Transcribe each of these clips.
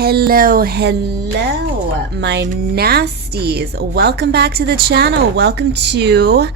Hello, my nasties. Welcome back to the channel. Welcome to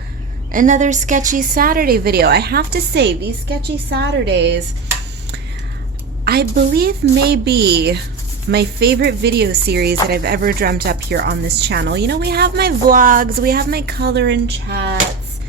another Sketchy Saturday video. I have to say, these Sketchy Saturdays, I believe may be my favorite video series that I've ever dreamt up here on this channel. You know, we have my vlogs, we have my color and chats,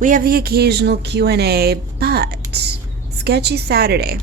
we have the occasional Q&A, but Sketchy Saturday.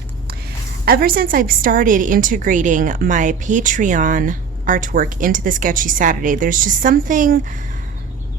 Ever since I've started integrating my Patreon artwork into the Sketchy Saturday, there's just something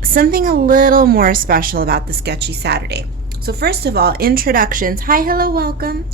a little more special about the Sketchy Saturday. So first of all, introductions. Hi, hello, welcome.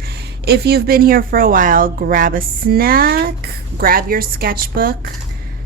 If you've been here for a while, grab a snack, grab your sketchbook,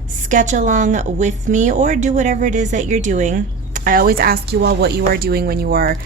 sketch along with me, or do whatever it is that you're doing. I always ask you all what you are doing when you are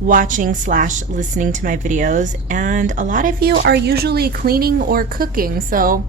watching/listening to my videos, and a lot of you are usually cleaning or cooking, so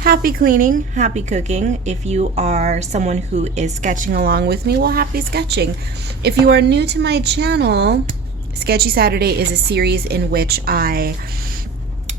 happy cleaning, happy cooking. If you are someone who is sketching along with me, well, happy sketching. If you are new to my channel, Sketchy Saturday is a series in which I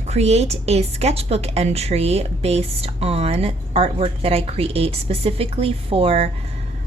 create a sketchbook entry based on artwork that I create specifically for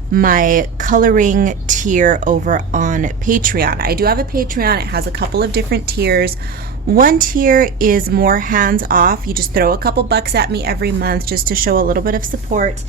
my coloring tier over on Patreon. I do have a Patreon. It has a couple of different tiers. One tier is more hands-off. You just throw a couple bucks at me every month just to show a little bit of support.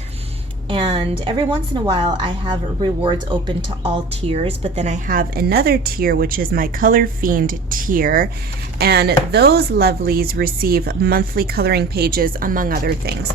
And every once in a while, I have rewards open to all tiers, but then I have another tier, which is my Color Fiend tier. And those lovelies receive monthly coloring pages, among other things.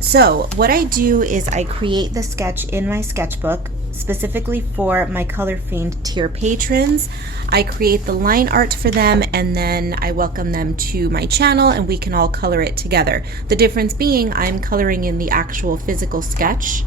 So what I do is I create the sketch in my sketchbook specifically for my Color Fiend tier patrons. I create the line art for them, and then I welcome them to my channel and we can all color it together. The difference being I'm coloring in the actual physical sketch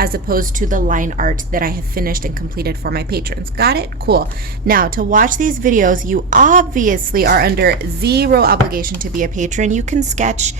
as opposed to the line art that I have finished and completed for my patrons. Got it? Cool. Now, to watch these videos, you obviously are under zero obligation to be a patron. You can sketch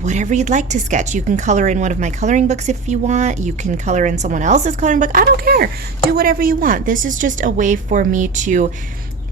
whatever you'd like to sketch. You can color in one of my coloring books if you want. You can color in someone else's coloring book. I don't care. Do whatever you want. This is just a way for me to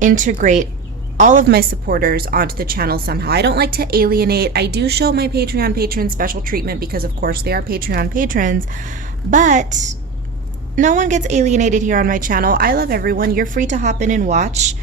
integrate all of my supporters onto the channel somehow. I don't like to alienate. I do show my Patreon patrons special treatment because, of course, they are Patreon patrons, but no one gets alienated here on my channel. I love everyone. You're free to hop in and watch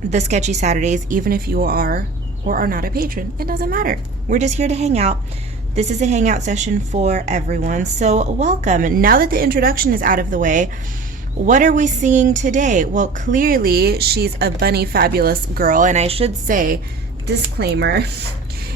the Sketchy Saturdays, even if you are or are not a patron. It doesn't matter. We're just here to hang out. This is a hangout session for everyone, so welcome. Now that the introduction is out of the way, what are we seeing today? Well, clearly she's a bunny fabulous girl, and I should say, disclaimer,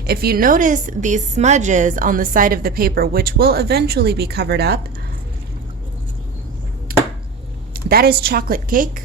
if you notice these smudges on the side of the paper, which will eventually be covered up, that is chocolate cake.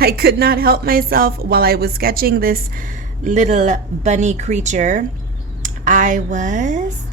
I could not help myself while I was sketching this little bunny creature. I was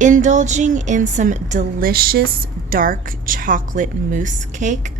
indulging in some delicious dark chocolate mousse cake.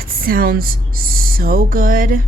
It sounds so good.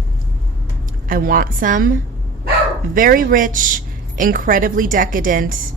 I want some. Very rich, incredibly decadent.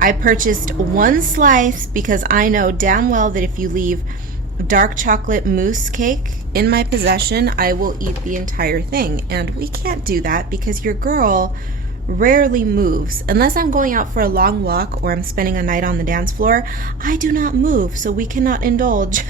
I purchased one slice because I know damn well that if you leave dark chocolate mousse cake in my possession, I will eat the entire thing. And we can't do that because your girl rarely moves. Unless I'm going out for a long walk or I'm spending a night on the dance floor, I do not move, so we cannot indulge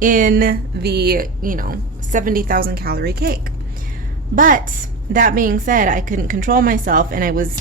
in the, 70,000 calorie cake. But that being said, I couldn't control myself and I was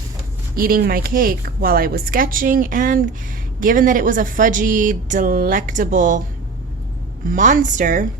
eating my cake while I was sketching, and given that it was a fudgy, delectable monster,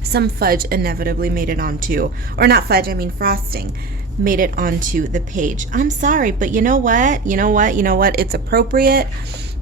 some fudge inevitably made it onto, or not fudge, I mean frosting, made it onto the page. I'm sorry, but you know what? It's appropriate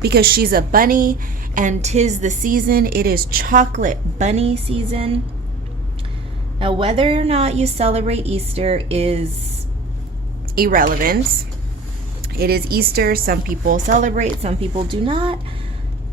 because she's a bunny and 'tis the season. It is chocolate bunny season. Now, whether or not you celebrate Easter is irrelevant. It is Easter. Some people celebrate, some people do not.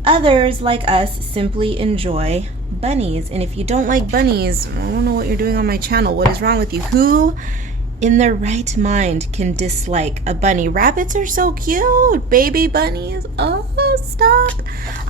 Others, like us, simply enjoy bunnies. And if you don't like bunnies, I don't know what you're doing on my channel. What is wrong with you? Who in their right mind can dislike a bunny? Rabbits are so cute. Baby bunnies. Oh, stop.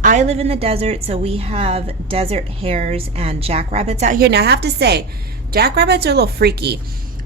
I live in the desert, so we have desert hares and jackrabbits out here. Now, I have to say, jackrabbits are a little freaky.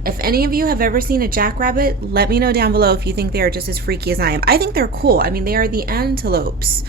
If any of you have ever seen a jackrabbit, let me know down below if you think they are just as freaky as I am. I think they're cool. I mean, they are the antelopes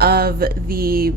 of the,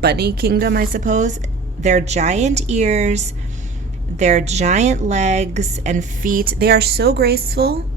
bunny kingdom, I suppose. Their giant ears, their giant legs and feet. They are so graceful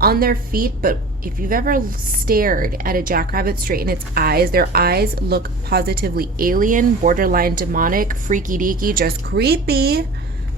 on their feet, but if you've ever stared at a jackrabbit straight in its eyes, their eyes look positively alien, borderline demonic, freaky deaky, just creepy.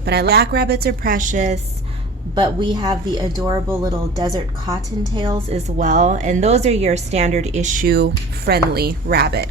But jackrabbits are precious, but we have the adorable little desert cottontails as well, and those are your standard issue friendly rabbit.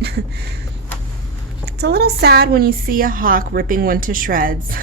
It's a little sad when you see a hawk ripping one to shreds.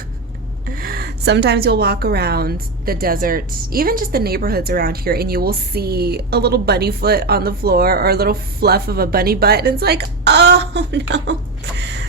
Sometimes you'll walk around the desert, even just the neighborhoods around here, and you will see a little bunny foot on the floor or a little fluff of a bunny butt, and it's like, oh no,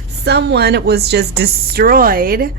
someone was just destroyed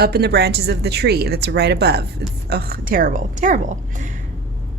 up in the branches of the tree that's right above. It's terrible, terrible.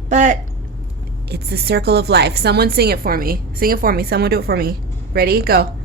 But it's the circle of life. Someone sing it for me. Sing it for me. Someone do it for me. Ready? Go.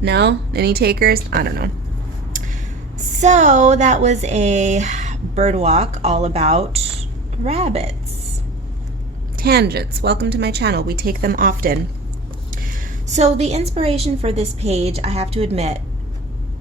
No? Any takers? I don't know. So that was a bird walk all about rabbits. Tangents. Welcome to my channel. We take them often. So the inspiration for this page, I have to admit,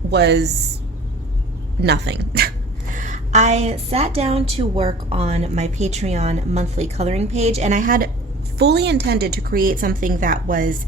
was nothing. I sat down to work on my Patreon monthly coloring page, and I had fully intended to create something that was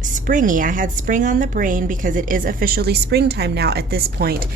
springy. I had spring on the brain because it is officially springtime now at this point.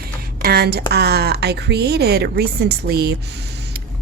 And I created recently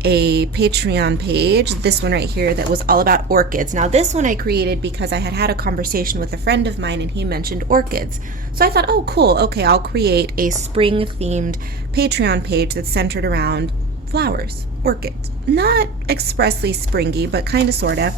a Patreon page, this one right here, that was all about orchids. Now this one I created because I had a conversation with a friend of mine and he mentioned orchids. So I thought, oh cool, okay, I'll create a spring themed Patreon page that's centered around flowers, orchids. Not expressly springy, but kind of, sort of.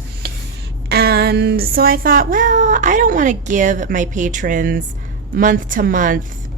And so I thought, well, I don't want to give my patrons month to month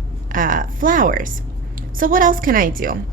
flowers. So what else can I do?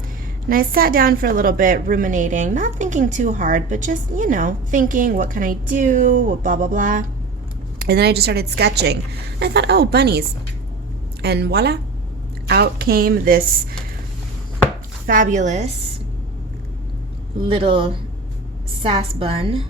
And I sat down for a little bit, ruminating, not thinking too hard, but just, thinking, what can I do, blah, blah, blah. And then I just started sketching. I thought, oh, bunnies. And voila, out came this fabulous little sass bun.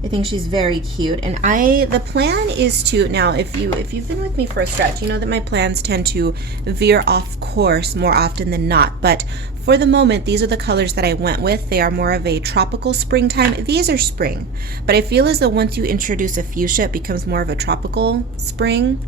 I think she's very cute, and the plan is to, now if you've been with me for a stretch, you know that my plans tend to veer off course more often than not, but for the moment these are the colors that I went with. They are more of a tropical springtime. These are spring, but I feel as though once you introduce a fuchsia it becomes more of a tropical spring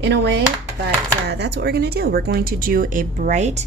in a way, but that's what we're going to do. We're going to do a bright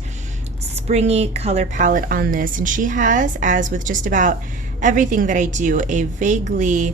springy color palette on this, and she has, as with just about everything that I do, a vaguely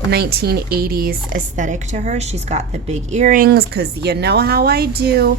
1980s aesthetic to her. She's got the big earrings, because you know how I do.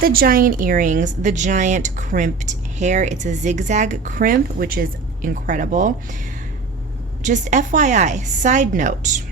The giant earrings, the giant crimped hair. It's a zigzag crimp, which is incredible. Just FYI, side note,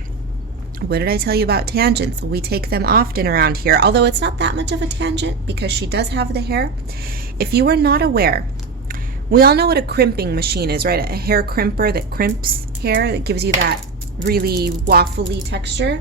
what did I tell you about tangents? We take them often around here, although it's not that much of a tangent because she does have the hair. If you are not aware, we all know what a crimping machine is, right? A hair crimper that crimps hair, that gives you that really waffly texture.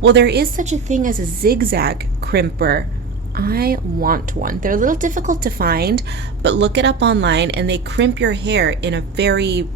Well, there is such a thing as a zigzag crimper. I want one. They're a little difficult to find, but look it up online, and they crimp your hair in a very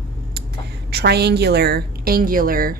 triangular, angular,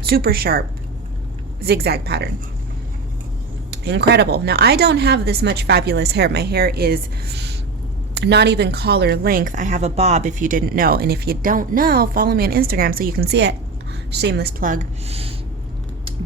super sharp zigzag pattern. Incredible. Now, I don't have this much fabulous hair. My hair is not even collar length. I have a bob, if you didn't know. And if you don't know, follow me on Instagram so you can see it. Shameless plug.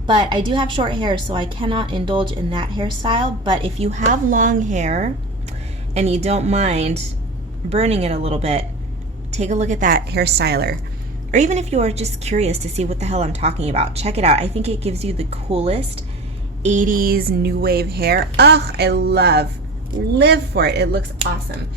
But I do have short hair, so I cannot indulge in that hairstyle. But if you have long hair and you don't mind burning it a little bit, take a look at that hairstyler. Or even if you are just curious to see what the hell I'm talking about, check it out. I think it gives you the coolest 80s new wave hair. Ugh, I live for it. It looks awesome.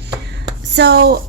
So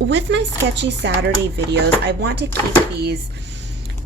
with my Sketchy Saturday videos, I want to keep these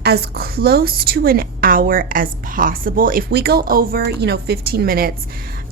as close to an hour as possible. If we go over, 15 minutes,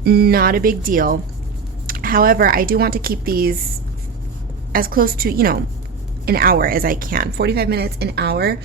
not a big deal. However, I do want to keep these as close to, an hour as I can. 45 minutes, an hour.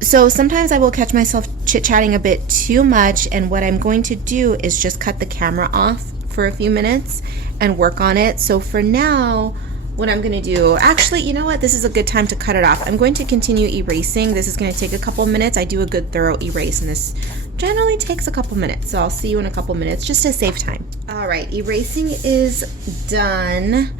So sometimes I will catch myself chit-chatting a bit too much, and what I'm going to do is just cut the camera off for a few minutes and work on it. So for now, what I'm going to do, actually, you know what? This is a good time to cut it off. I'm going to continue erasing. This is going to take a couple minutes. I do a good thorough erase, and this generally takes a couple minutes. So I'll see you in a couple minutes just to save time. All right, erasing is done.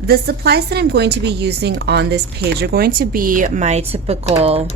The supplies that I'm going to be using on this page are going to be my typical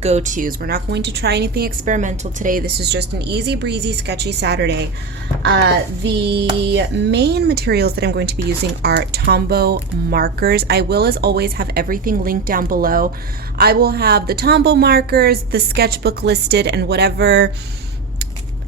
go-tos. We're not going to try anything experimental today. This is just an easy breezy sketchy Saturday. The main materials that I'm going to be using are Tombow markers. I will, as always, have everything linked down below. I will have the Tombow markers, the sketchbook listed, and whatever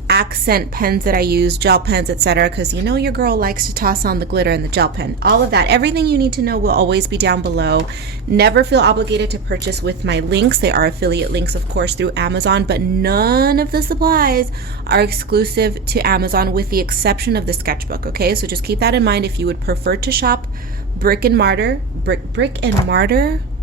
accent pens that I use, gel pens, etc., because you know your girl likes to toss on the glitter and the gel pen. All of that, everything you need to know will always be down below. Never feel obligated to purchase with my links. They are affiliate links, of course, through Amazon, but none of the supplies are exclusive to Amazon with the exception of the sketchbook, okay? So just keep that in mind. If you would prefer to shop brick and mortar,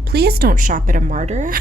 please don't shop at a martyr.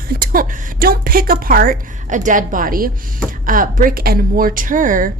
Don't pick apart a dead body. Brick and mortar,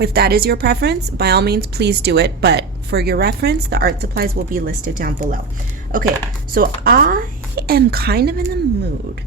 if that is your preference, by all means, please do it. But for your reference, the art supplies will be listed down below. Okay, so I am kind of in the mood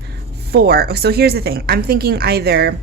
for, so here's the thing. I'm thinking either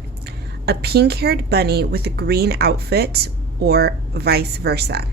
a pink-haired bunny with a green outfit or vice versa.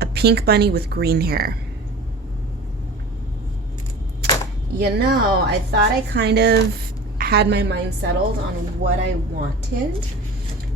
A pink bunny with green hair. You know, I thought I kind of had my mind settled on what I wanted,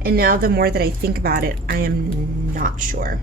and now the more that I think about it, I am not sure.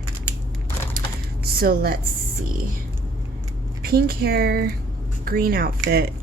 So let's see. Pink hair, green outfit.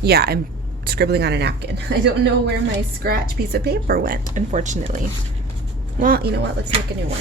Yeah, I'm scribbling on a napkin. I don't know where my scratch piece of paper went, unfortunately. Well, you know what? Let's make a new one.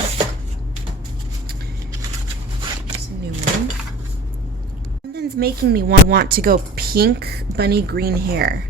Something's making me want to go pink bunny green hair.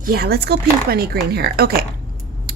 Yeah, let's go pink bunny green hair. Okay,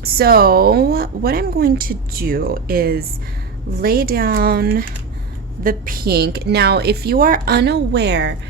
so what I'm going to do is lay down the pink. Now, if you are unaware,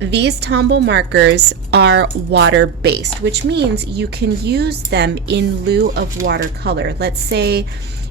these Tombow markers are water-based, which means you can use them in lieu of watercolor. Let's say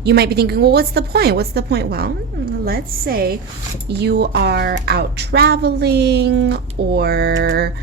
you might be thinking, well, what's the point? What's the point? Well, let's say you are out traveling or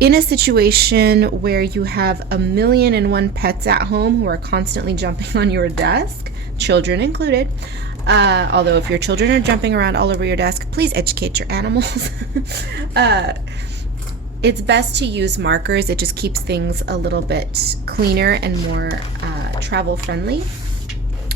in a situation where you have 1,000,001 pets at home who are constantly jumping on your desk, children included. Although if your children are jumping around all over your desk, please educate your animals. It's best to use markers. It just keeps things a little bit cleaner and more travel friendly.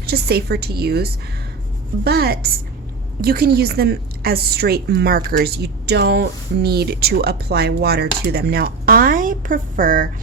Just safer to use. But you can use them as straight markers. You don't need to apply water to them. Now, I prefer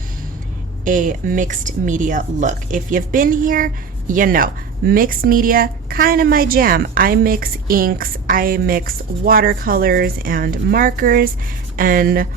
a mixed media look. If you've been here, you know, mixed media, kind of my jam. I mix inks, I mix watercolors and markers and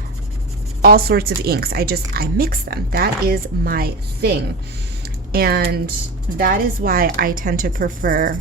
all sorts of inks. I mix them. That is my thing. And that is why I tend to prefer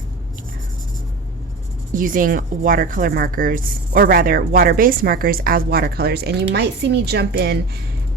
using watercolor markers, or rather water-based markers as watercolors. And you might see me jump in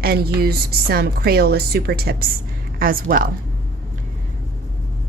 and use some Crayola Super Tips as well.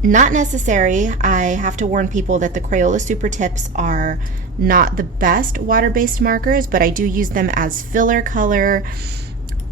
Not necessary. I have to warn people that the Crayola Super Tips are not the best water-based markers, but I do use them as filler color.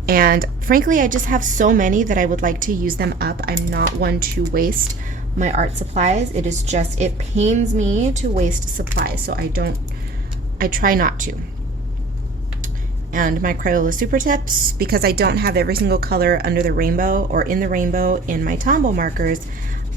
And frankly, I just have so many that I would like to use them up. I'm not one to waste my art supplies. It is just, it pains me to waste supplies, so I try not to. And my Crayola Super Tips, because I don't have every single color under the rainbow or in the rainbow in my Tombow markers,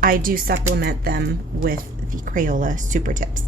I do supplement them with the Crayola Super Tips.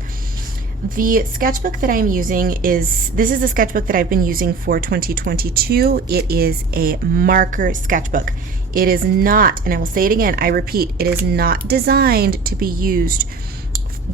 The sketchbook that I'm using this is a sketchbook that I've been using for 2022. It is a marker sketchbook. It is not, and I will say it again, I repeat, it is not designed to be used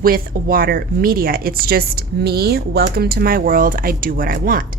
with water media. It's just me, welcome to my world, I do what I want.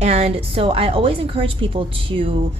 And so I always encourage people to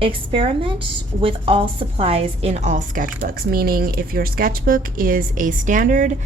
experiment with all supplies in all sketchbooks, meaning if your sketchbook is a standard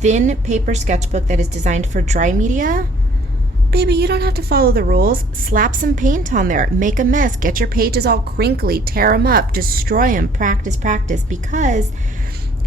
thin paper sketchbook that is designed for dry media, Baby, you don't have to follow the rules. Slap some paint on there. Make a mess. Get your pages all crinkly. Tear them up. Destroy them. Practice, practice. Because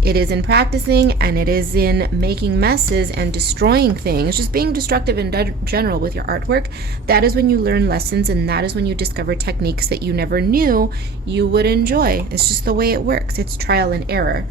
it is in practicing and it is in making messes and destroying things, just being destructive in general with your artwork, that is when you learn lessons, and that is when you discover techniques that you never knew you would enjoy. It's just the way it works. It's trial and error.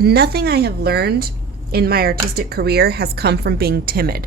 Nothing I have learned in my artistic career has come from being timid.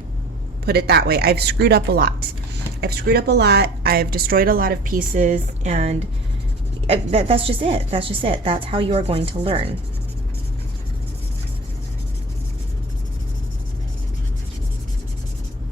Put it that way. I've screwed up a lot. I've destroyed a lot of pieces, and that's just it. That's how you are going to learn.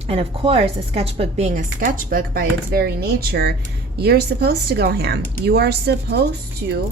And of course, a sketchbook being a sketchbook by its very nature, you're supposed to go ham. You are supposed to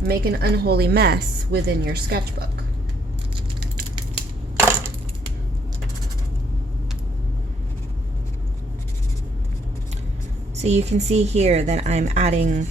make an unholy mess within your sketchbook. So you can see here that I'm adding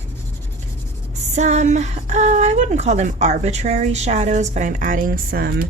some, I wouldn't call them arbitrary shadows, but I'm adding some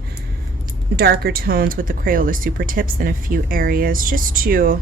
darker tones with the Crayola Super Tips in a few areas just to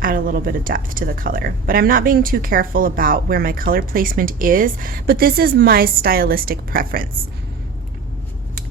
add a little bit of depth to the color. But I'm not being too careful about where my color placement is, but this is my stylistic preference.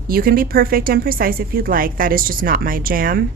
You can be perfect and precise if you'd like. That is just not my jam.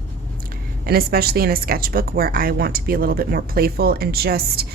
And especially in a sketchbook where I want to be a little bit more playful and just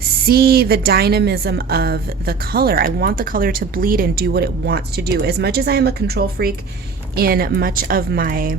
see the dynamism of the color. I want the color to bleed and do what it wants to do. As much as I am a control freak in much of my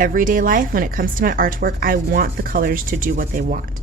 everyday life, when it comes to my artwork, I want the colors to do what they want.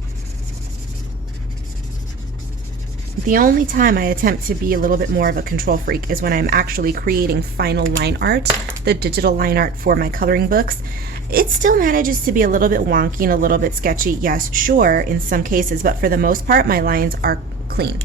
The only time I attempt to be a little bit more of a control freak is when I'm actually creating final line art, the digital line art for my coloring books. It still manages to be a little bit wonky and a little bit sketchy, yes, sure, in some cases, but for the most part, my lines are clean.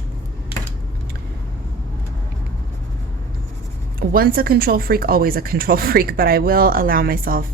Once a control freak, always a control freak, but I will allow myself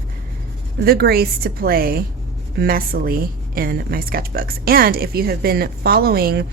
the grace to play messily in my sketchbooks. And if you have been following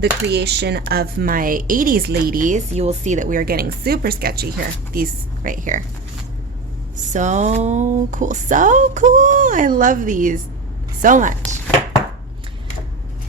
the creation of my 80s ladies, you will see that we are getting super sketchy here. These right here. So cool, so cool. I love these so much.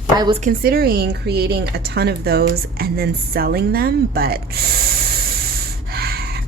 I was considering creating a ton of those and then selling them, but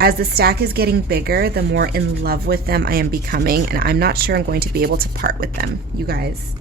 as the stack is getting bigger, the more in love with them I am becoming, and I'm not sure I'm going to be able to part with them, you guys.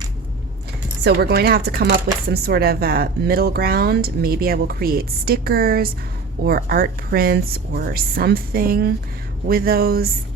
So we're going to have to come up with some sort of a middle ground. Maybe I will create stickers or art prints or something with those,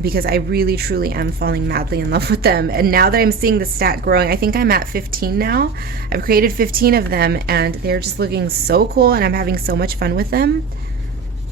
because I really truly am falling madly in love with them. And now that I'm seeing the stack growing, I think I'm at 15 now. I've created 15 of them and they're just looking so cool, and I'm having so much fun with them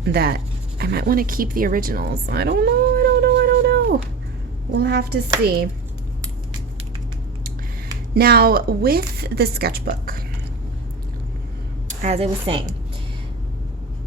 that I might want to keep the originals. I don't know. We'll have to see. Now with the sketchbook, as I was saying,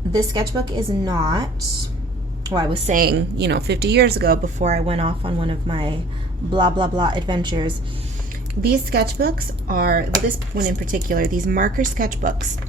this sketchbook is not, well, I was saying, 50 years ago before I went off on one of my blah, blah, blah adventures, these sketchbooks are, this one in particular, these marker sketchbooks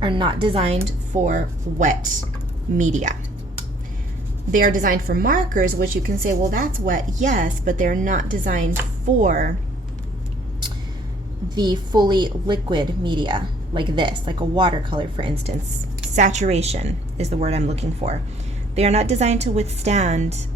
are not designed for wet media. They are designed for markers, which you can say, well, that's wet, yes, but they're not designed for the fully liquid media like this, like a watercolor, for instance. Saturation is the word I'm looking for. They are not designed to withstand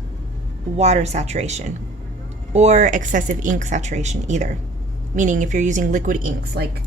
water saturation or excessive ink saturation either. Meaning if you're using liquid inks like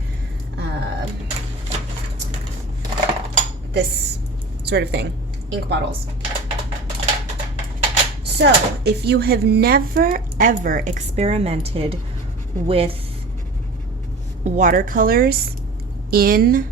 this sort of thing, ink bottles. So if you have never ever experimented with watercolors in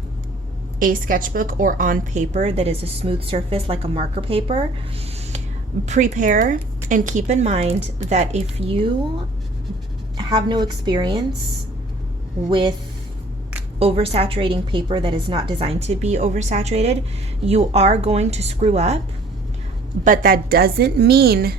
a sketchbook or on paper that is a smooth surface like a marker paper, prepare and keep in mind that if you have no experience with oversaturating paper that is not designed to be oversaturated, you are going to screw up, but that doesn't mean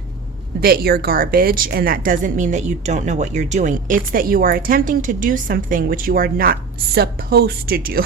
that you're garbage, and that doesn't mean that you don't know what you're doing. It's that you are attempting to do something which you are not supposed to do.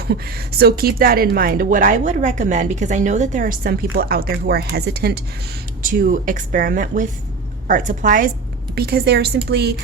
So keep that in mind. What I would recommend, because I know that there are some people out there who are hesitant to experiment with art supplies because they're simply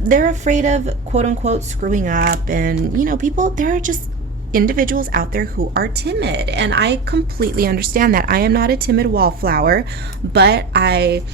they're afraid of quote unquote screwing up, and you know, people, there are just individuals out there who are timid, and I completely understand that. I am not a timid wallflower, but I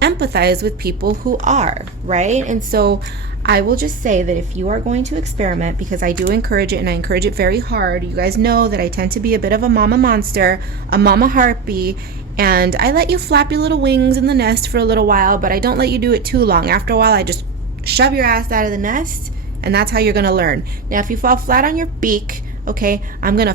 empathize with people who are, right? And so I will just say that if you are going to experiment, because I do encourage it, and I encourage it very hard. You guys know that I tend to be a bit of a mama monster, a mama harpy, and I let you flap your little wings in the nest for a little while, but I don't let you do it too long. After a while, I just shove your ass out of the nest, and that's how you're gonna learn. Now, if you fall flat on your beak, okay, I'm gonna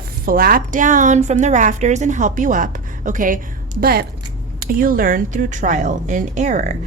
flap down from the rafters and help you up, okay? But you learn through trial and error.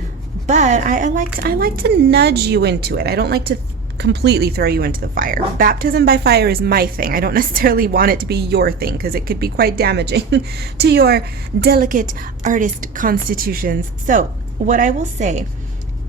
But I like to nudge you into it. I don't like to completely throw you into the fire. Baptism by fire is my thing. I don't necessarily want it to be your thing, because it could be quite damaging to your delicate artist constitutions. So what I will say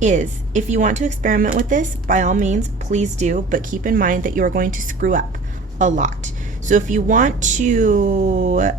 is, if you want to experiment with this, by all means, please do, but keep in mind that you are going to screw up a lot. So if you want to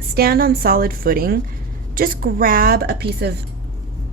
stand on solid footing, just grab a piece of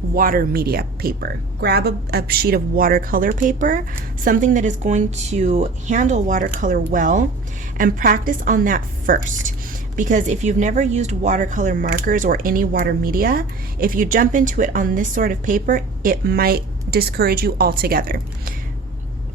water media paper. Grab a sheet of watercolor paper, something that is going to handle watercolor well, and practice on that first. Because if you've never used watercolor markers or any water media, if you jump into it on this sort of paper, it might discourage you altogether.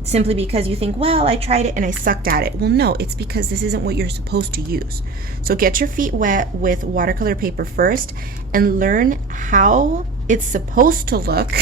Simply because you think, well, I tried it and I sucked at it. Well, no, it's because this isn't what you're supposed to use. So get your feet wet with watercolor paper first and learn how it's supposed to look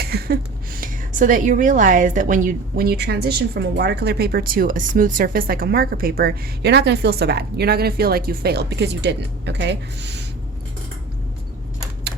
so that you realize that when you transition from a watercolor paper to a smooth surface like a marker paper, you're not going to feel so bad. You're not going to feel like you failed, because you didn't, okay?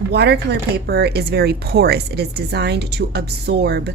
Watercolor paper is very porous. It is designed to absorb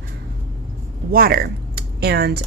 water. And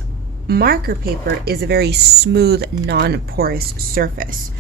marker paper is a very smooth, non-porous surface.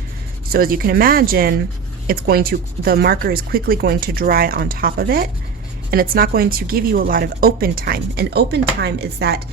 So as you can imagine, the marker is quickly going to dry on top of it, and it's not going to give you a lot of open time. And open time is that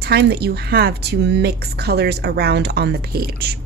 time that you have to mix colors around on the page.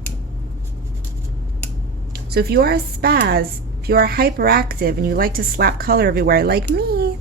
So if you are a spaz, if you are hyperactive and you like to slap color everywhere like me,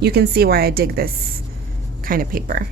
you can see why I dig this kind of paper.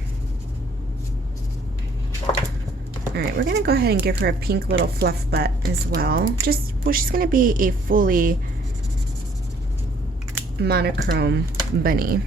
Alright, we're going to go ahead and give her a pink little fluff butt as well. She's going to be a fully monochrome bunny.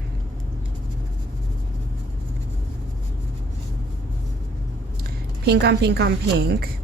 Pink on pink on pink.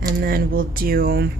And then we'll do,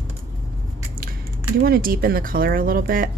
I do want to deepen the color a little bit.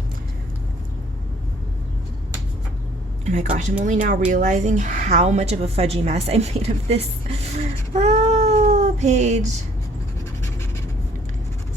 Oh my gosh, I'm only now realizing how much of a fudgy mess I made of this page. So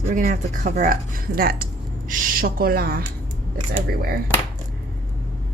we're gonna have to cover up that chocolat that's everywhere.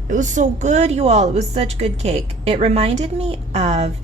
It was so good, you all. It was such good cake. It reminded me of,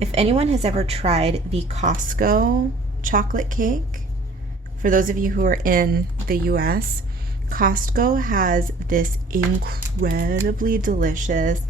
if anyone has ever tried the Costco chocolate cake, for those of you who are in the US, Costco has this incredibly delicious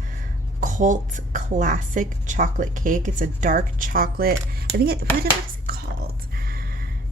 cult classic chocolate cake. It's a dark chocolate. I think what is it called?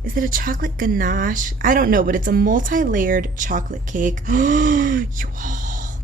Is it a chocolate ganache? I don't know, but it's a multi-layered chocolate cake. You all.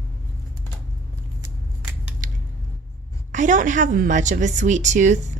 I don't have much of a sweet tooth.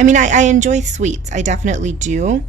I mean, I enjoy sweets. I definitely do.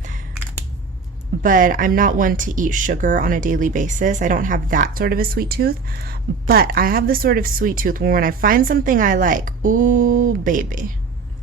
But I'm not one to eat sugar on a daily basis. I don't have that sort of a sweet tooth. But I have the sort of sweet tooth where when I find something I like, ooh, baby,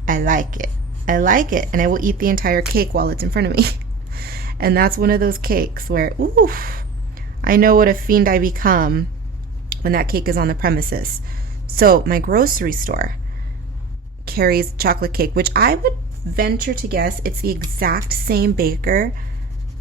I like it. I like it. And I will eat the entire cake while it's in front of me. And that's one of those cakes where, ooh, I know what a fiend I become when that cake is on the premises. So my grocery store carries chocolate cake, which I would venture to guess it's the exact same baker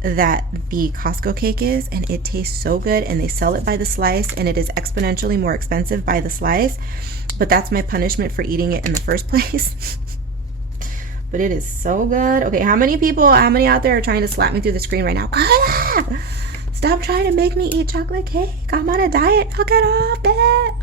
that the Costco cake is, and it tastes so good, and they sell it by the slice, and it is exponentially more expensive by the slice, but that's my punishment for eating it in the first place. But it is so good. Okay, how many out there are trying to slap me through the screen right now? Karla! Stop trying to make me eat chocolate cake. I'm on a diet. I'll get off it.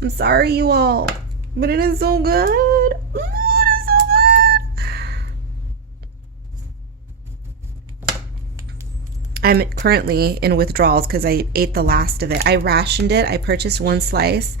I'm sorry, you all, but it is so good. Ooh, it is so good. I'm currently in withdrawals because I ate the last of it. I rationed it. I purchased one slice,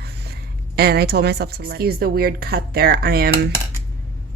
and I told myself to excuse the weird cut there. I am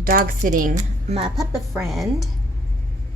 dog sitting my puppy friend,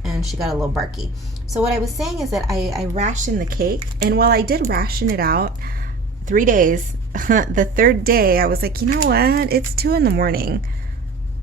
and she got a little barky. So what I was saying is that I rationed the cake, and while I did ration it out 3 days, the third day I was like, you know what? It's 2 in the morning.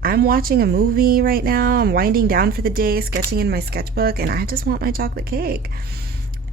I'm watching a movie right now. I'm winding down for the day, sketching in my sketchbook, and I just want my chocolate cake.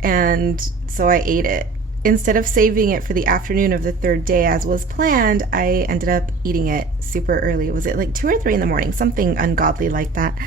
And so I ate it. Instead of saving it for the afternoon of the third day as was planned, I ended up eating it super early. Was it like 2 or 3 in the morning? Something ungodly like that.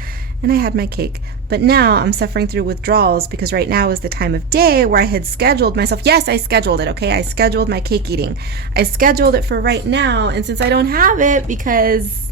And I had my cake. But now I'm suffering through withdrawals because right now is the time of day where I had scheduled myself. Yes, I scheduled it, okay? I scheduled my cake eating. I scheduled it for right now, and since I don't have it because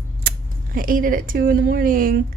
I ate it at 2 in the morning,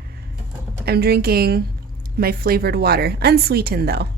I'm drinking my flavored water. Unsweetened though.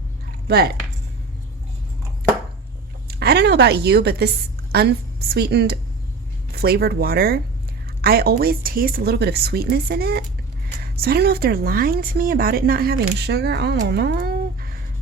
But I don't know about you, but this unsweetened flavored water, I always taste a little bit of sweetness in it. So I don't know if they're lying to me about it not having sugar. I don't know.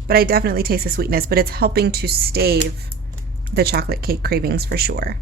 But I definitely taste the sweetness, but it's helping to stave the chocolate cake cravings for sure.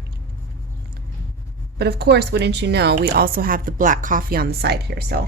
But of course, wouldn't you know, we also have the black coffee on the side here. So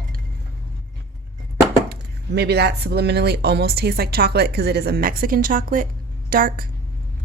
maybe that subliminally almost tastes like chocolate because it is a Mexican chocolate dark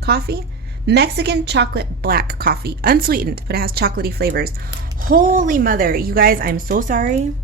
coffee. Mexican chocolate black coffee. Unsweetened, but it has chocolatey flavors. Holy mother. You guys, I'm so sorry.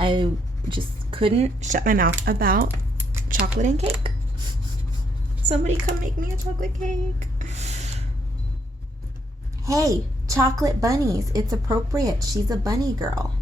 I just couldn't shut my mouth about chocolate and cake. Somebody come make me a chocolate cake. Hey, chocolate bunnies. It's appropriate. She's a bunny girl.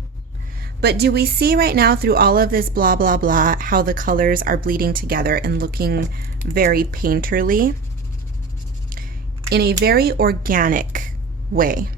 But do we see right now through all of this blah, blah, blah, how the colors are bleeding together and looking very painterly in a very organic way?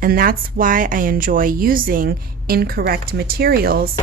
And that's why I enjoy using incorrect materials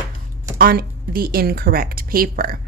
on the incorrect paper.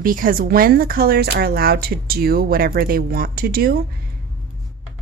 Because when the colors are allowed to do whatever they want to do,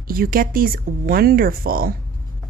you get these wonderful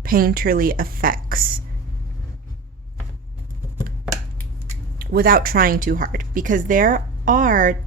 painterly effects without trying too hard. Because there are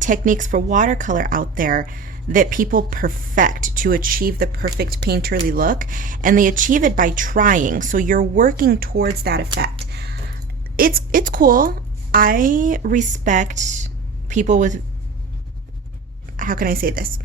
techniques for watercolor out there that people perfect to achieve the perfect painterly look, and they achieve it by trying. So you're working towards that effect. It's cool. I respect people with, how can I say this?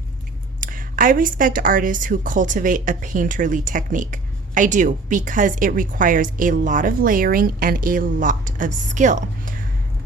I respect artists who cultivate a painterly technique. I do, because it requires a lot of layering and a lot of skill.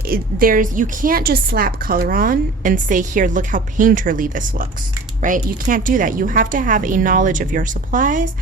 You can't just slap color on and say, here, look how painterly this looks, right? You can't do that. You have to have a knowledge of your supplies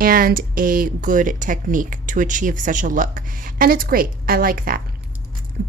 and a good technique to achieve such a look. And it's great. I like that.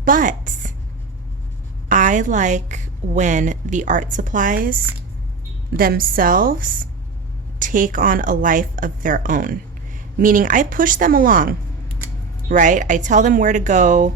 But I like when the art supplies themselves take on a life of their own. Meaning I push them along, right? I tell them where to go,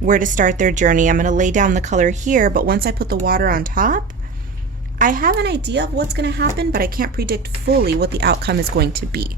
where to start their journey. I'm going to lay down the color here, but once I put the water on top, I have an idea of what's going to happen, but I can't predict fully what the outcome is going to be.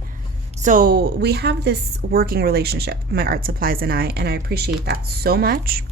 So we have this working relationship, my art supplies and I appreciate that so much.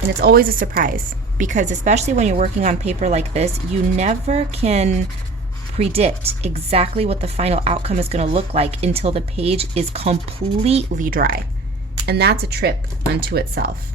And it's always a surprise, because especially when you're working on paper like this, you never can predict exactly what the final outcome is going to look like until the page is completely dry. And that's a trip unto itself.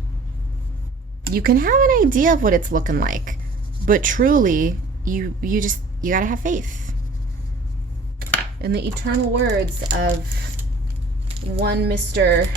You can have an idea of what it's looking like, but truly, you gotta have faith. In the eternal words of one Mr.,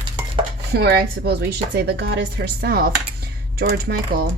or I suppose we should say the goddess herself, George Michael,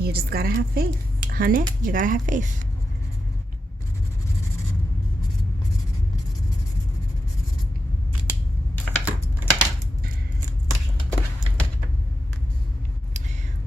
you just gotta have faith, honey. You gotta have faith.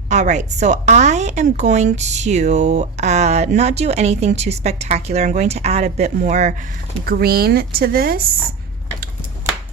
All right, so I am going to not do anything too spectacular. I'm going to add a bit more green to this.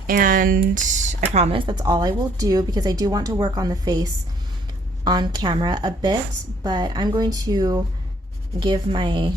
And I promise that's all I will do, because I do want to work on the face on camera a bit, but I'm going to give my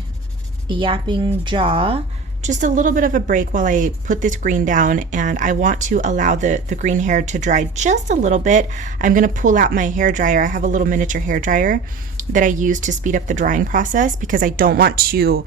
yapping jaw just a little bit of a break while I put this green down, and I want to allow the green hair to dry just a little bit. I'm gonna pull out my hair dryer. I have a little miniature hair dryer that I use to speed up the drying process, because I don't want to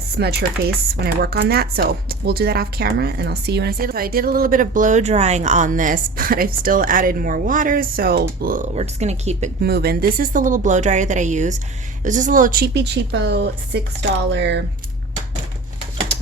smudge her face when I work on that. So we'll do that off camera, and I'll see you when I say it. So I did a little bit of blow drying on this, but I've still added more water, so we're just gonna keep it moving. This is the little blow dryer that I use. It was just a little cheapo $6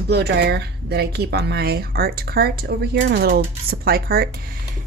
blow dryer that I keep on my art cart over here, my little supply cart,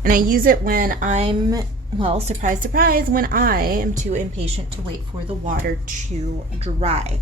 and I use it when I'm, well, surprise surprise, when I am too impatient to wait for the water to dry.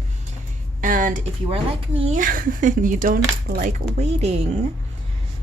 And if you are like me and you don't like waiting,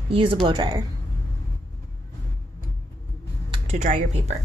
use a blow dryer to dry your paper.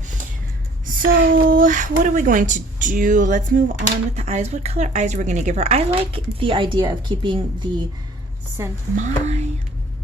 So what are we going to do? Let's move on with the eyes. What color eyes are we going to give her? I like the idea of keeping the scent. My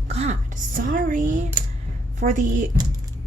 God, sorry for the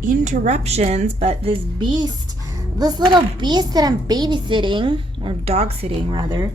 interruptions, but this little beast that I'm babysitting, or dog sitting rather,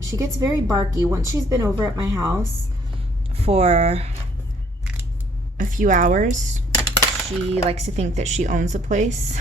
she gets very barky. Once she's been over at my house for a few hours, she likes to think that she owns the place.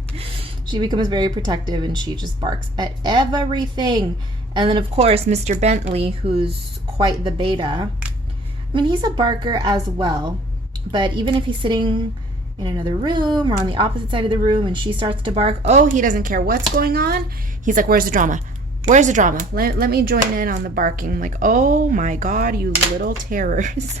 She becomes very protective, and she just barks at everything. And then of course Mr. Bentley, who's quite the beta, I mean, he's a barker as well, but even if he's sitting in another room or on the opposite side of the room and she starts to bark, oh, he doesn't care what's going on. He's like, where's the drama? Where's the drama? Let me join in on the barking. I'm like, oh my God, you little terrors.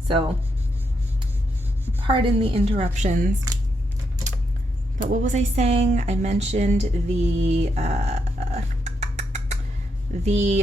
So, pardon the interruptions. But what was I saying? I mentioned the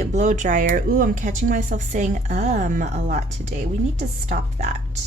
blow dryer. Ooh, I'm catching myself saying a lot today. We need to stop that.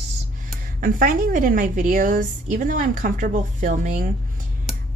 I'm finding that in my videos, even though I'm comfortable filming,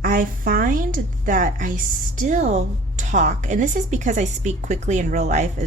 I find that I still talk, and this is because I speak quickly in real life,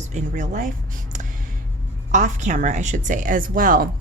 off camera, I should say, as well.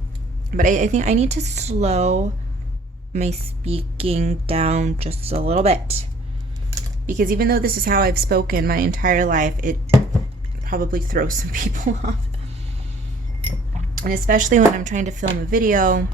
But I think I need to slow my speaking down just a little bit, because even though this is how I've spoken my entire life, it probably throws some people off. And especially when I'm trying to film a video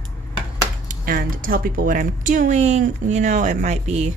and tell people what I'm doing, you know, it might be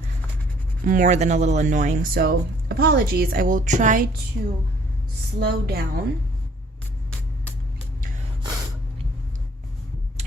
more than a little annoying. So apologies. I will try to slow down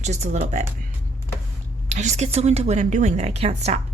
just a little bit. I just get so into what I'm doing that I can't stop.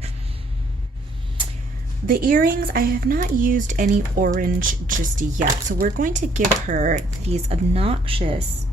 The earrings, I have not used any orange just yet, so we're going to give her these obnoxious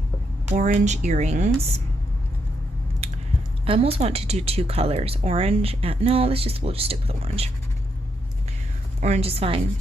orange earrings. I almost want to do two colors, orange and, no, we'll just stick with orange. Orange is fine.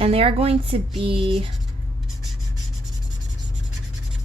And they are going to be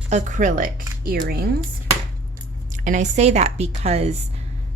acrylic earrings. And I say that because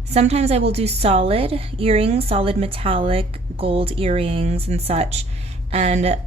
sometimes I will do solid earrings, solid metallic gold earrings and such. And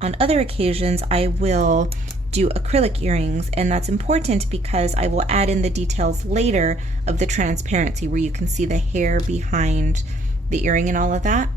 on other occasions, I will do acrylic earrings, and that's important because I will add in the details later of the transparency where you can see the hair behind the earring and all of that.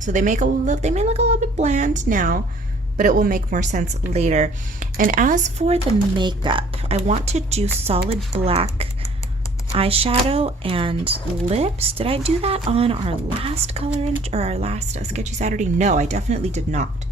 So they may look a little bit bland now, but it will make more sense later. And as for the makeup, I want to do solid black eyeshadow and lips. Did I do that on our last color or our last Sketchy Saturday? No, I definitely did not.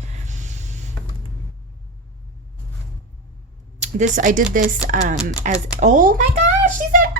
I did this as, oh my gosh, she said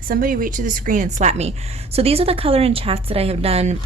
Somebody reach to the screen and slap me. So these are the color and chats that I have done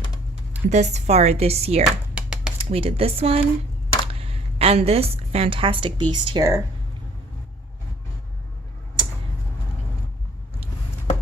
this far this year. We did this one and this fantastic beast here.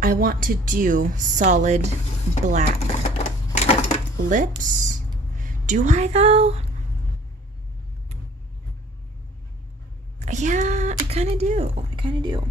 I want to do solid black lips. Do I though? Yeah, I kind of do.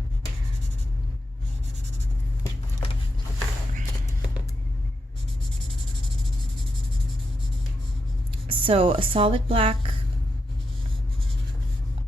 So a solid black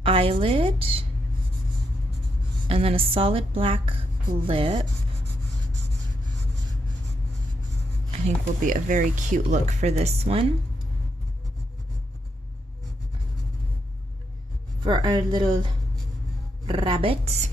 eyelid, and then a solid black lip. I think will be a very cute look for this one. For our little rabbit.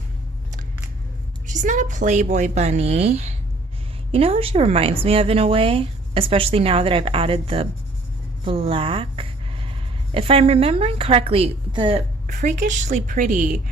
She's not a Playboy bunny. You know who she reminds me of in a way? Especially now that I've added the black. If I'm remembering correctly, the freakishly pretty,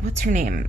what's her name?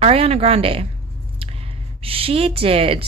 Ariana Grande. She did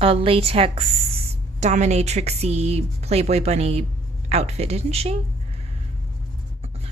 a latex dominatrixy Playboy bunny outfit, didn't she?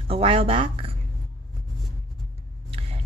A while back.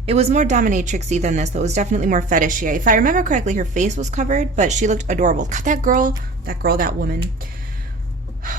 It was more dominatrixy than this, though. It was definitely more fetishy. If I remember correctly, her face was covered, but she looked adorable. God, that woman,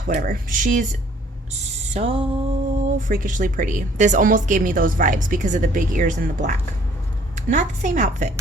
whatever. She's so freakishly pretty. This almost gave me those vibes because of the big ears and the black. Not the same outfit.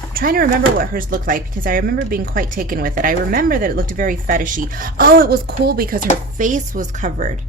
I'm trying to remember what hers looked like because I remember being quite taken with it. I remember that it looked very fetishy. Oh, it was cool because her face was covered.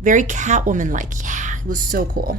Very Catwoman-like. Yeah, it was so cool.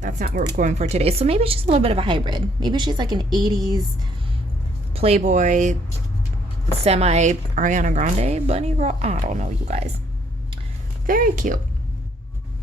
That's not what we're going for today. So maybe she's a little bit of a hybrid. Maybe she's like an 80s Playboy, semi Ariana Grande bunny girl. I don't know, you guys. Very cute.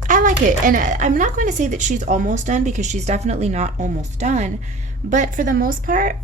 I like it. And I'm not going to say that she's almost done because she's definitely not almost done. But for the most part,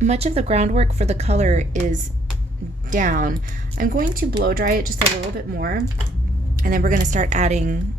much of the groundwork for the color is down. I'm going to blow dry it just a little bit more. And then we're going to start adding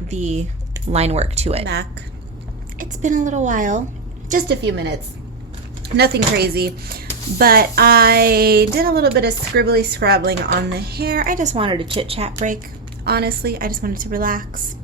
the line work to it. Back. It's been a little while. Just a few minutes. Nothing crazy. But I did a little bit of scribbly scrabbling on the hair. I just wanted a chit-chat break. Honestly, I just wanted to relax.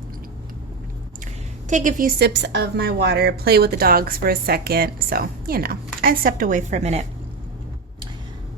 Take a few sips of my water. Play with the dogs for a second. So, you know, I stepped away for a minute.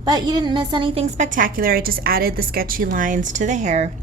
But you didn't miss anything spectacular. I just added the sketchy lines to the hair.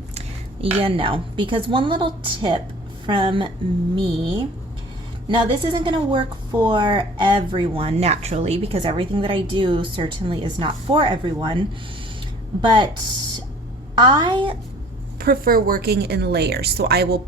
You know, because one little tip from me. Now, this isn't going to work for everyone naturally because everything that I do certainly is not for everyone. But I prefer working in layers. So I will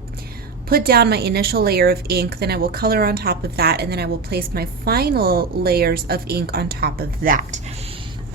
put down my initial layer of ink, then I will color on top of that, and then I will place my final layers of ink on top of that.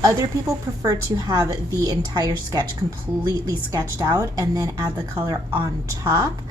Other people prefer to have the entire sketch completely sketched out and then add the color on top.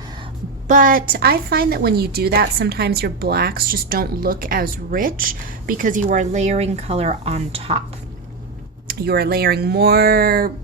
But I find that when you do that, sometimes your blacks just don't look as rich because you are layering color on top. You are layering more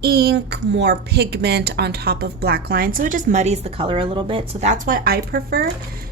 ink, more pigment on top of black lines, so it just muddies the color a little bit. So that's why I prefer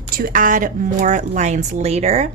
to add more lines later.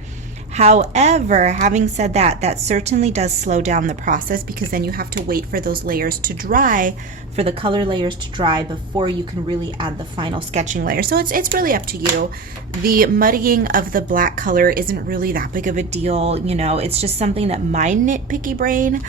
However, having said that, that certainly does slow down the process because then you have to wait for those layers to dry, for the color layers to dry before you can really add the final sketching layer. So it's really up to you. The muddying of the black color isn't really that big of a deal, you know, it's just something that my nitpicky brain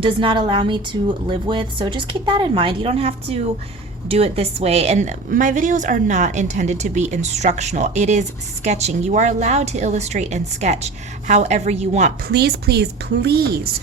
does not allow me to live with. So just keep that in mind. You don't have to do it this way, and my videos are not intended to be instructional. It is sketching. You are allowed to illustrate and sketch however you want. Please, please, please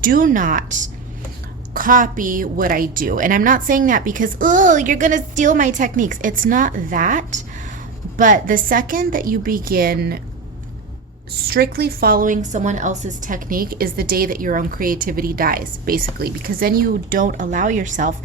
do not copy what I do. And I'm not saying that because, oh, you're gonna steal my techniques. It's not that, but the second that you begin strictly following someone else's technique is the day that your own creativity dies, basically, because then you don't allow yourself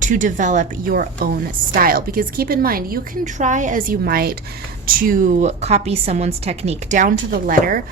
to develop your own style. Because keep in mind, you can try as you might to copy someone's technique down to the letter,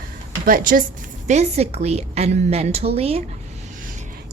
but just physically and mentally,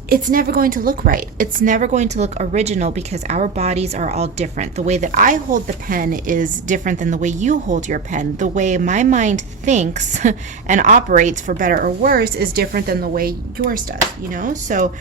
it's never going to look right. It's never going to look original because our bodies are all different. The way that I hold the pen is different than the way you hold your pen. The way my mind thinks and operates, for better or worse, is different than the way yours does, you know? So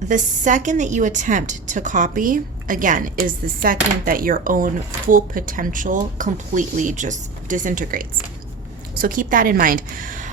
the second that you attempt to copy, again, is the second that your own full potential completely just disintegrates. So keep that in mind.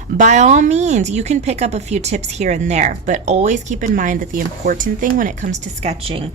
By all means, you can pick up a few tips here and there, but always keep in mind that the important thing when it comes to sketching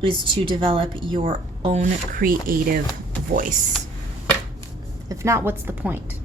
is to develop your own creative voice. If not, what's the point?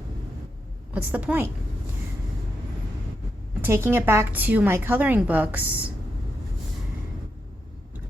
What's the point? Taking it back to my coloring books,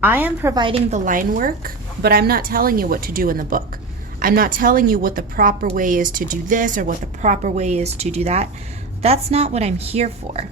I am providing the line work, but I'm not telling you what to do in the book. I'm not telling you what the proper way is to do this or what the proper way is to do that. That's not what I'm here for.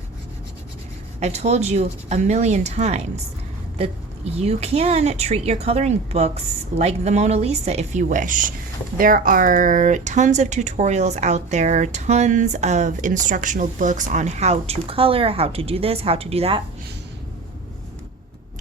I've told you a million times that you can treat your coloring books like the Mona Lisa if you wish. There are tons of tutorials out there, tons of instructional books on how to color, how to do this, how to do that.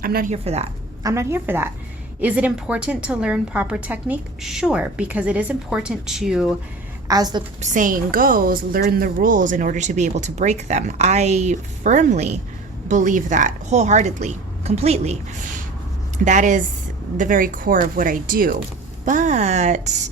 I'm not here for that. I'm not here for that. Is it important to learn proper technique? Sure, because it is important to, as the saying goes, learn the rules in order to be able to break them. I firmly believe that, wholeheartedly, completely. That is the very core of what I do. But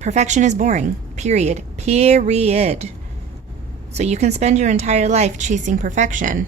perfection is boring, period. Period. So you can spend your entire life chasing perfection,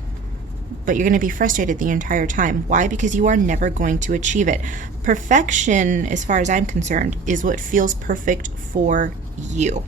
but you're going to be frustrated the entire time. Why? Because you are never going to achieve it. Perfection, as far as I'm concerned, is what feels perfect for you.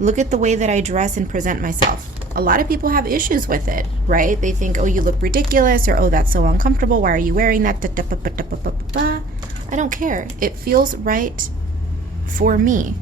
Look at the way that I dress and present myself. A lot of people have issues with it, right? They think, oh, you look ridiculous, or oh, that's so uncomfortable. Why are you wearing that? I don't care. It feels right for me.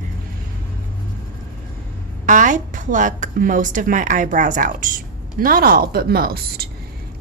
I pluck most of my eyebrows out. Not all, but most.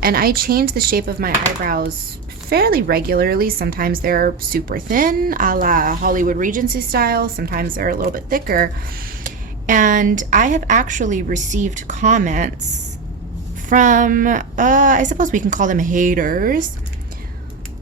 And I change the shape of my eyebrows fairly regularly. Sometimes they're super thin, a la Hollywood Regency style. Sometimes they're a little bit thicker. And I have actually received comments from, I suppose we can call them haters,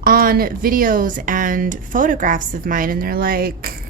on videos and photographs of mine. And they're like,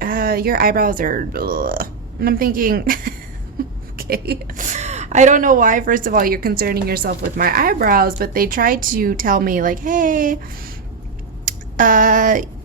your eyebrows are, ugh. And I'm thinking, okay. I don't know why, first of all, you're concerning yourself with my eyebrows, but they tried to tell me, like, hey,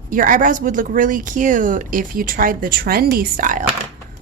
your eyebrows would look really cute if you tried the trendy style,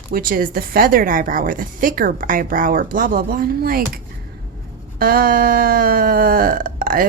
which is the feathered eyebrow or the thicker eyebrow or blah, blah, blah. And I'm like, I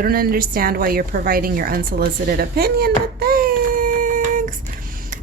don't understand why you're providing your unsolicited opinion, but thanks.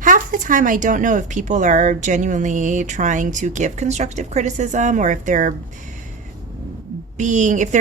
Half the time, I don't know if people are genuinely trying to give constructive criticism or if they're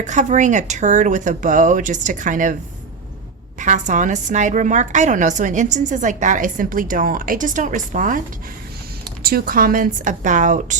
covering a turd with a bow just to kind of pass on a snide remark. I don't know. So in instances like that, I just don't respond to comments about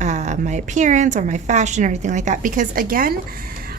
my appearance or my fashion or anything like that. Because again,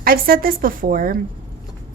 I've said this before,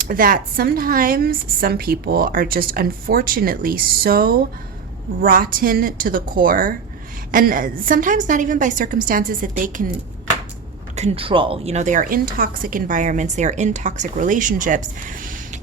that sometimes some people are just unfortunately so rotten to the core, and sometimes not even by circumstances that they can control. You know, they are in toxic environments, they are in toxic relationships,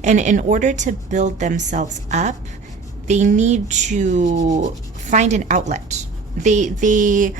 and in order to build themselves up, they need to find an outlet. They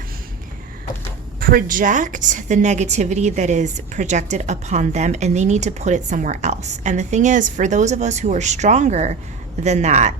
project the negativity that is projected upon them, and they need to put it somewhere else. And the thing is, for those of us who are stronger than that,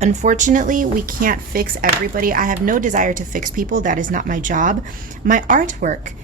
unfortunately, we can't fix everybody. I have no desire to fix people. That is not my job. My artwork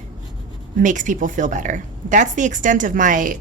makes people feel better. That's the extent of my,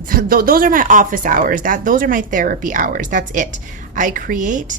those are my office hours. Those are my therapy hours. That's it. I create,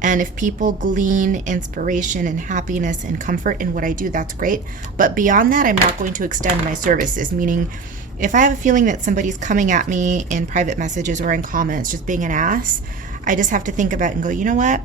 and if people glean inspiration and happiness and comfort in what I do, that's great. But beyond that, I'm not going to extend my services, meaning if I have a feeling that somebody's coming at me in private messages or in comments just being an ass, I just have to think about it and go, you know what?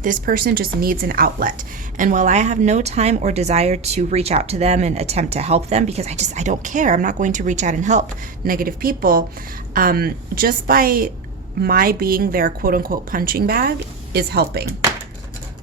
This person just needs an outlet. And while I have no time or desire to reach out to them and attempt to help them, because I don't care. I'm not going to reach out and help negative people. Just by my being their quote unquote punching bag is helping.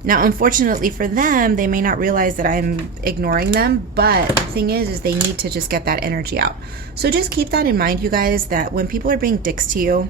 Now, unfortunately for them, they may not realize that I'm ignoring them, but the thing is they need to just get that energy out. So just keep that in mind, you guys, that when people are being dicks to you,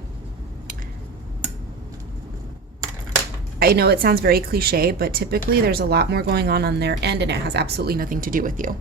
I know it sounds very cliche, but typically there's a lot more going on their end, and it has absolutely nothing to do with you.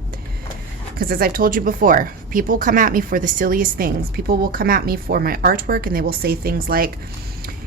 Because as I've told you before, people come at me for the silliest things. People will come at me for my artwork, and they will say things like,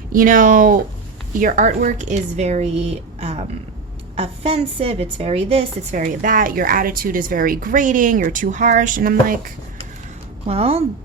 you know, your artwork is very offensive, it's very this, it's very that, your attitude is very grating, you're too harsh. And I'm like, well,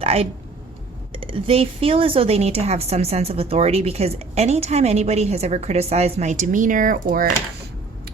they feel as though they need to have some sense of authority, because anytime anybody has ever criticized my demeanor or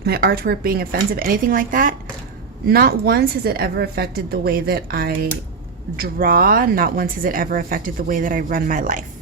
my artwork being offensive, anything like that. Not once has it ever affected the way that I draw. Not once has it ever affected the way that I run my life.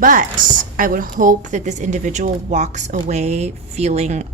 But I would hope that this individual walks away feeling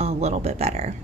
a little bit better.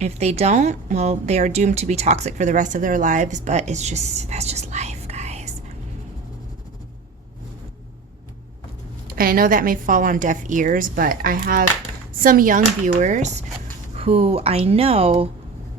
If they don't, well, they are doomed to be toxic for the rest of their lives, but that's just life, guys. And I know that may fall on deaf ears, but I have some young viewers who I know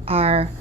are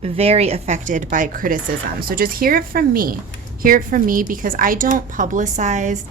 very affected by criticism. So just hear it from me. Hear it from me, because I don't publicize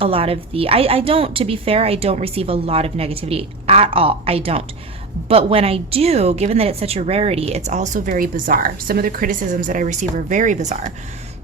a lot of the, I don't, to be fair, I don't receive a lot of negativity at all. I don't. But when I do, given that it's such a rarity, it's also very bizarre. Some of the criticisms that I receive are very bizarre.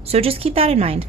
So just keep that in mind,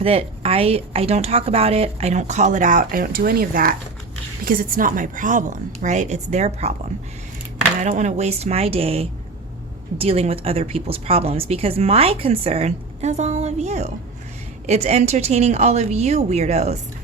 that I don't talk about it. I don't call it out. I don't do any of that, because it's not my problem, right? It's their problem. And I don't want to waste my day dealing with other people's problems, because my concern is all of you. It's entertaining all of you weirdos.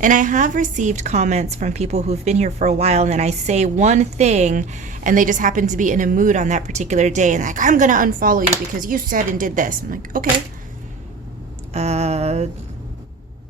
And I have received comments from people who've been here for a while, and then I say one thing and they just happen to be in a mood on that particular day, and like, I'm gonna unfollow you because you said and did this. I'm like, okay,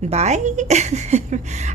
bye.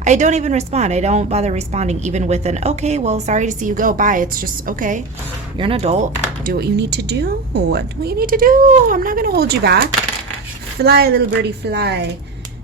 I don't even respond. I don't bother responding, even with an okay, well, sorry to see you go, bye. It's just, okay, you're an adult, do what you need to do. What you need to do. I'm not gonna hold you back. Fly, little birdie, fly.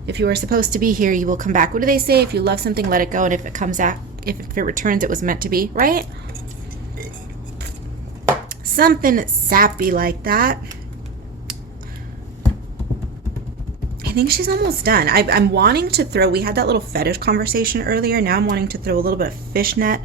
If you are supposed to be here, you will come back. What do they say? If you love something, let it go, and if it comes out, if it returns, it was meant to be, right? Something sappy like that. I think she's almost done. I'm wanting to throw, we had that little fetish conversation earlier. Now I'm wanting to throw a little bit of fishnet.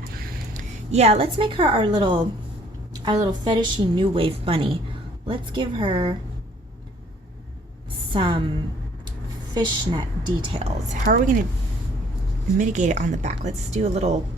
Yeah, let's make her our little fetishy new wave bunny. Let's give her some fishnet details. How are we going to mitigate it on the back? Let's do a little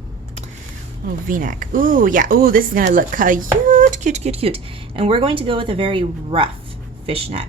v-neck. Ooh, yeah. Ooh, this is going to look cute, cute, cute, cute. And we're going to go with a very rough fishnet.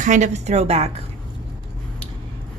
Kind of a throwback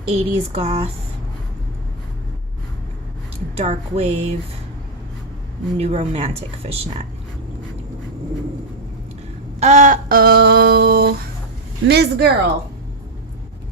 80s goth, dark wave, new romantic fishnet. Uh-oh. Ms. Girl,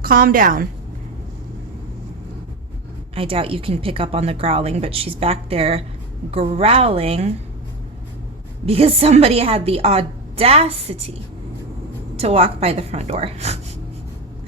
calm down. I doubt you can pick up on the growling, but she's back there growling because somebody had the audacity to walk by the front door.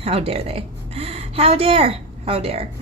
How dare they? How dare? How dare?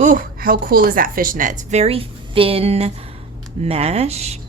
Ooh, how cool is that fishnet? It's very thin mesh.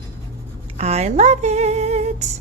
I love it.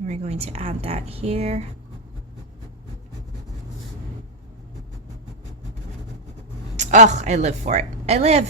We're going to add that here. Oh, I live for it. I live.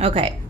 Okay.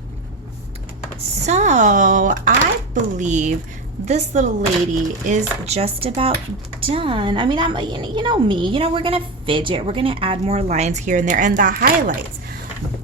So, I believe this little lady is just about done. I mean, you know me. You know, we're going to fidget. We're going to add more lines here and there. And the highlights.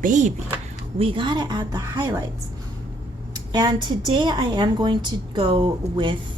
Baby, we got to add the highlights. And today I am going to go with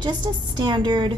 just a standard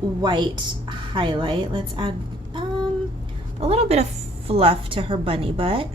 white highlight. Let's add a little bit of fluff to her bunny butt.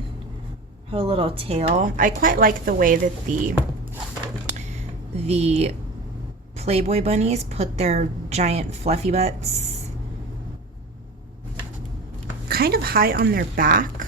Her little tail. I quite like the way that the Playboy bunnies put their giant fluffy butts kind of high on their back.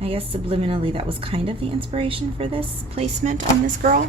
I guess subliminally that was kind of the inspiration for this placement on this girl.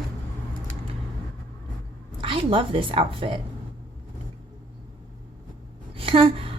I love this outfit.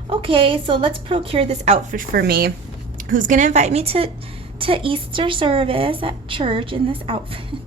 Okay, so let's procure this outfit for me. Who's gonna invite me to Easter service at church in this outfit?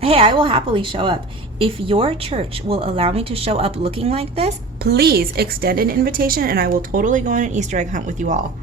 Hey, I will happily show up. If your church will allow me to show up looking like this, please extend an invitation and I will totally go on an Easter egg hunt with you all.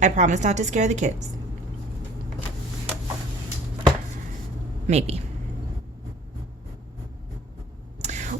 I promise not to scare the kids. Maybe.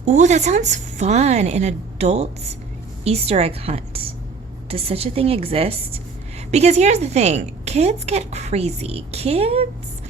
Ooh, that sounds fun. An adult Easter egg hunt. Does such a thing exist? Because here's the thing. Kids get crazy. Kids,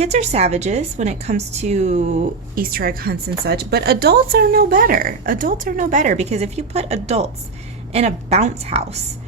kids are savages when it comes to Easter egg hunts and such, but adults are no better. Adults are no better, because if you put adults in a bounce house,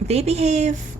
they behave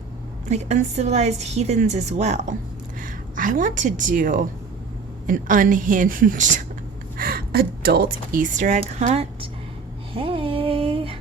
like uncivilized heathens as well. I want to do an unhinged adult Easter egg hunt. Hey.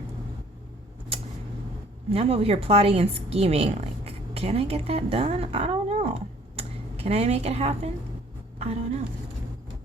Now I'm over here plotting and scheming. Like, can I get that done? I don't know. Can I make it happen? I don't know.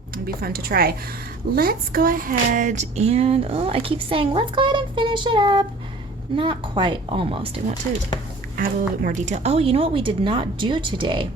It'd be fun to try. Let's go ahead and, I keep saying, let's go ahead and finish it up. Not quite, almost. I want to add a little bit more detail. Oh, you know what we did not do today?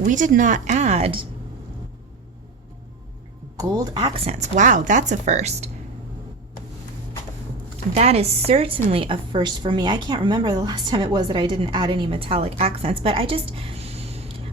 We did not add gold accents. Wow, that's a first. That is certainly a first for me. I can't remember the last time it was that I didn't add any metallic accents, but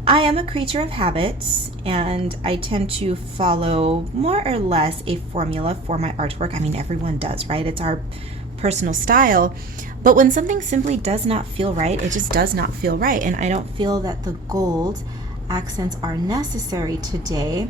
I am a creature of habits, and I tend to follow more or less a formula for my artwork. I mean, everyone does, right? It's our personal style. But when something simply does not feel right, it just does not feel right. And I don't feel that the gold accents are necessary today.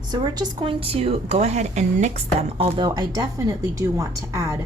So we're just going to go ahead and nix them, although I definitely do want to add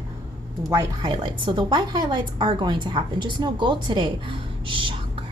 white highlights. So the white highlights are going to happen, just no gold today. Shocker,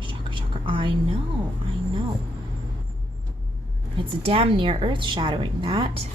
shocker, shocker. I know, I know. It's damn near earth-shattering, that.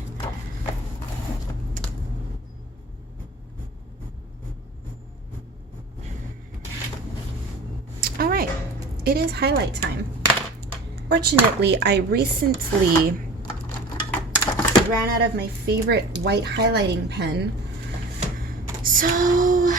All right, it is highlight time. Fortunately, I recently ran out of my favorite white highlighting pen, so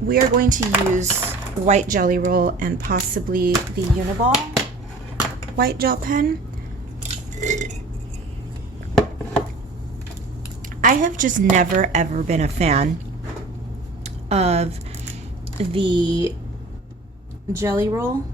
we are going to use white Jelly Roll and possibly the Uniball white gel pen. I have just never ever been a fan of the Jelly Roll.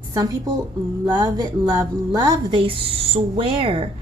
Some people love it, love. They swear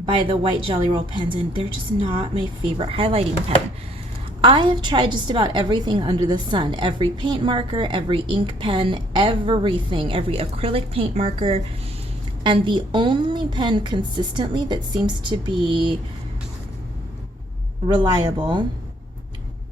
by the white Jelly Roll pens, and they're just not my favorite highlighting pen. I have tried just about everything under the sun. Every paint marker, every ink pen, everything, every acrylic paint marker. And the only pen consistently that seems to be reliable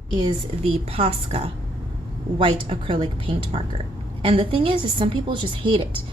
is the Posca white acrylic paint marker. And the thing is some people just hate it.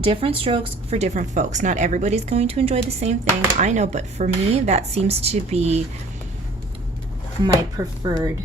Different strokes for different folks. Not everybody's going to enjoy the same thing, I know, but for me, that seems to be my preferred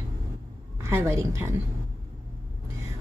highlighting pen.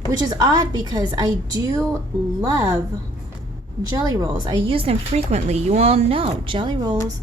Which is odd because I do love Jelly Rolls. I use them frequently. You all know Jelly Rolls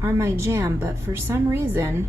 are my jam, but for some reason,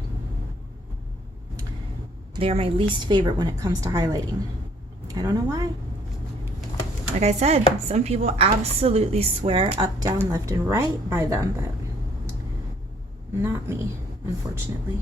they are my least favorite when it comes to highlighting. I don't know why. Like I said, some people absolutely swear up, down, left, and right by them, but not me, unfortunately.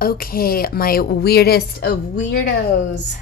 Okay, my weirdest of weirdos.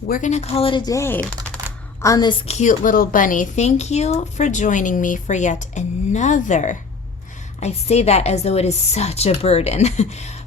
We're gonna call it a day on this cute little bunny. Thank you for joining me for yet another, I say that as though it is such a burden,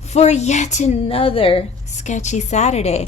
for yet another Sketchy Saturday.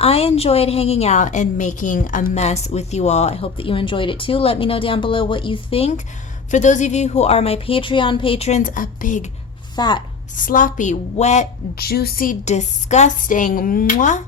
I enjoyed hanging out and making a mess with you all. I hope that you enjoyed it too. Let me know down below what you think. For those of you who are my Patreon patrons, a big, fat, sloppy, wet, juicy, disgusting mwah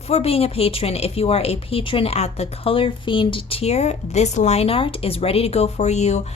for being a patron. If you are a patron at the Color Fiend tier, this line art is ready to go for you.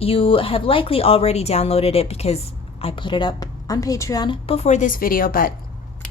You have likely already downloaded it because I put it up on Patreon before this video, but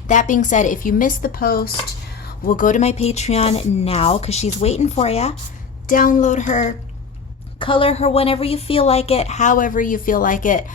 that being said, if you missed the post, we'll go to my Patreon now because she's waiting for you. Download her, color her whenever you feel like it, however you feel like it.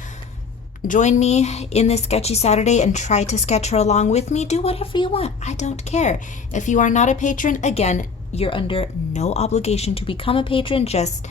Join me in this Sketchy Saturday and try to sketch her along with me. Do whatever you want. I don't care. If you are not a patron, again, you're under no obligation to become a patron. Just,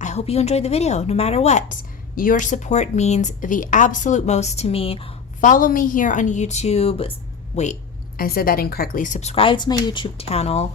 I hope you enjoyed the video, no matter what. Your support means the absolute most to me. Follow me here on YouTube. Wait, I said that incorrectly. Subscribe to my YouTube channel.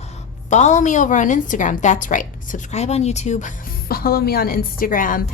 Follow me over on Instagram. That's right. Subscribe on YouTube. follow me on Instagram,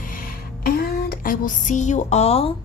and I will see you all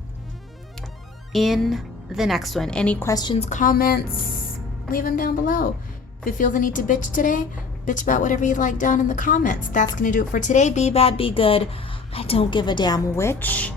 in the next one. Any questions, comments, leave them down below. If you feel the need to bitch today, bitch about whatever you like down in the comments. That's gonna do it for today. Be bad, be good. I don't give a damn which.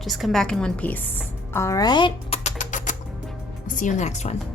Just come back in one piece. All right? I'll see you in the next one.